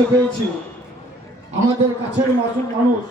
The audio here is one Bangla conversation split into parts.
কাছে পেয়েছি। আমাদের কাছের মানুষ,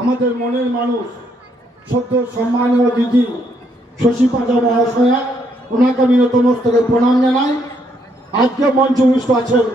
আমাদের মনের মানুষ, সদ্য সম্মানীয় দিদি শশী পাজা মহাশয়া, ওনাকে আমি নতমস্তকে প্রণাম জানাই। আজকে মঞ্চভূষ্ট আছেন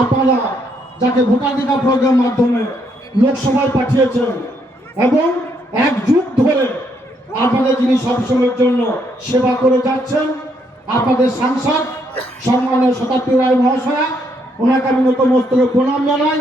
আপনারা, যাকে ভোটাধিকার প্রয়োগের মাধ্যমে লোকসভায় পাঠিয়েছেন এবং এক যুগ ধরে আপনাদের যিনি সবসময়ের জন্য সেবা করে যাচ্ছেন, আপনাদের সাংসদ সম্মানীয় শতাব্দী রায় মহাশয়া, ওনাকে আমি নতমস্তকে প্রণাম জানাই।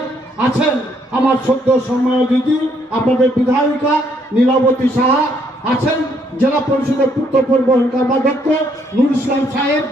আছেন আমার সদ্য সম্মানীয় দিদি আপনাদের বিধায়িকা নীলাবতী সাহা, আছেন জেলা পরিষদের পূর্ত পূর্ব কর্মাধ্যক্ষ নুর ইসলাম সাহেব,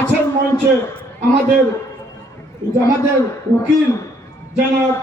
আছেন মঞ্চে আমাদের উকিল জনাব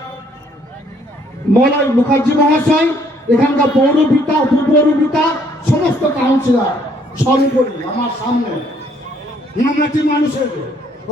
মলয় মুখার্জি মহাশয়, এখানকার পৌরপিতা উপপৌরপিতা সমস্ত কাউন্সিলর, সর্বোপরি আমার সামনে নানাটি মানুষের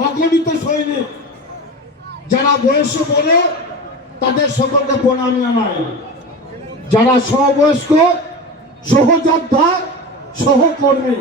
অগণিত সৈনিক যারা বয়স্ক বলে তাদের সকলকে প্রণাম জানাই। যারা সমবয়স্ক সহযোদ্ধা সহকর্মী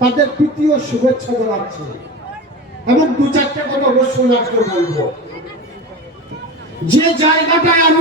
তাদের তৃতীয় শুভেচ্ছা জানাচ্ছি এবং দু চারটে কথা অবশ্যই আজকে বলবো। যে জায়গাটায় আমি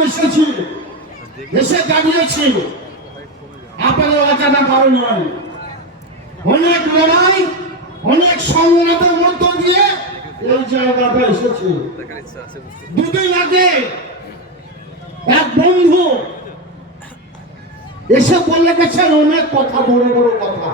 এসে দাঁড়িয়েছি আপনাদের অজানা কারণ নয়। অনেক লড়াই অনেক সংগ্রামের মধ্য দিয়ে এই জায়গাটা এসেছি। দুদিন আগে এক বন্ধু এসে বলে গেছেন অনেক কথা, বড় বড় কথা।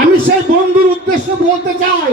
আমি সেই বন্ধুর উদ্দেশ্যে বলতে চাই,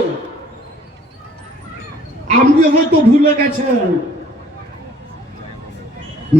আপনি হয়তো ভুলে গেছেন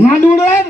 নানুরের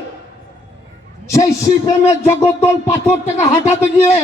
সেই সিপিএমের জগদ্দল পাথর থেকে হাঁটাতে গিয়ে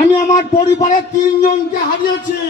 আমি আমার পরিবারের 3 জনকে হারিয়েছি,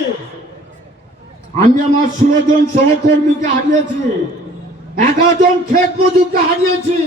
আমি আমার 16 জন সহকর্মীকে হারিয়েছি, 11 জন ক্ষেত মজুরকে হারিয়েছি।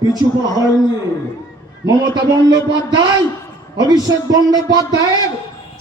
পিছু পা হয়নি। মমতা বন্দ্যোপাধ্যায় অভিষেক বন্দ্যোপাধ্যায়ের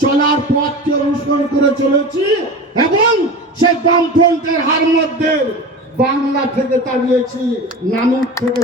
চলার পথকে অনুসরণ করে চলেছি এবং সেই বামফ্রন্টের হার মধ্যে বাংলা থেকে তাড়িয়েছি, নানুর থেকে